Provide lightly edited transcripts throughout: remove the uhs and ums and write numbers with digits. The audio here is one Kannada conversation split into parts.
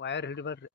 ವೈರ್ ಹಿಡಿಬೇಡ್ರಿ.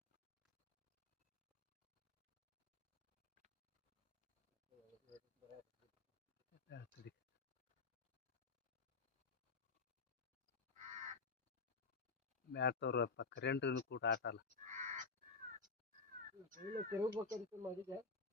ಬ್ಯಾಡ್ ತೋರಪ್ಪ, ಕರೆಂಟ್ ಕೂಡ ಆಟ ಅಲ್ಲ.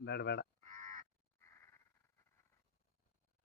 ಬೇಡ ಬೇಡ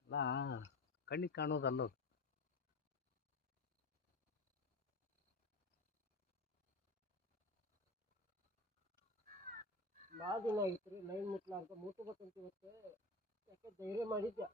ಅಲ್ಲ, ಕಣ್ಣಿಗೆ ಕಾಣೋದಲ್ಲ ಅದು. ಭಾಳ ದಿನ ಆಗಿತ್ರಿ ಲೈನ್ ಮುಟ್ಲಾರ್ದ ಮುಟ್ಬೇಕಂತ ಇವತ್ತು ಯಾಕೆ ಧೈರ್ಯ ಮಾಡಿದ್ದೆ.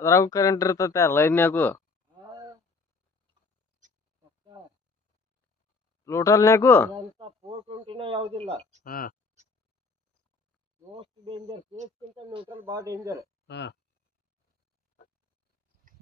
ಅದ್ರಾಗ ಕರೆಂಟ್ ಇರ್ತೈತೆ ಲೈನ್ಯಾಗು, ಲೋಟಲ್ನ್ಯಾಗು ಅಂತ 420 ಯಾವುದಿಲ್ಲ. ಹಾಂ ಮೋಸ್ಟ್ ಡೇಂಜರ್. ಫೇಸ್ಗಿಂತ ನ್ಯೂಟ್ರಲ್ ಭಾಳ ಡೇಂಜರ್. ಹಾಂ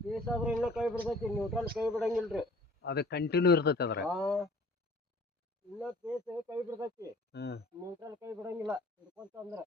ಫೇಸ್ ಆದ್ರೆ ಇನ್ನೂ ಕೈ ಬಿಡ್ತೈತಿ, ನ್ಯೂಟ್ರಲ್ ಕೈ ಬಿಡಂಗಿಲ್ರಿ. ಅದು ಕಂಟಿನ್ಯೂ ಇರ್ತೈತೆ ಅದ್ರಾಗ. ಇನ್ನ ಫೇಸ್ ಕೈ ಬಿಡ್ತೈತಿ, ನ್ಯೂಟ್ರಲ್ ಕೈ ಬಿಡಂಗಿಲ್ಲ ಹಿಡ್ಕೊಂತ ಅಂದ್ರೆ.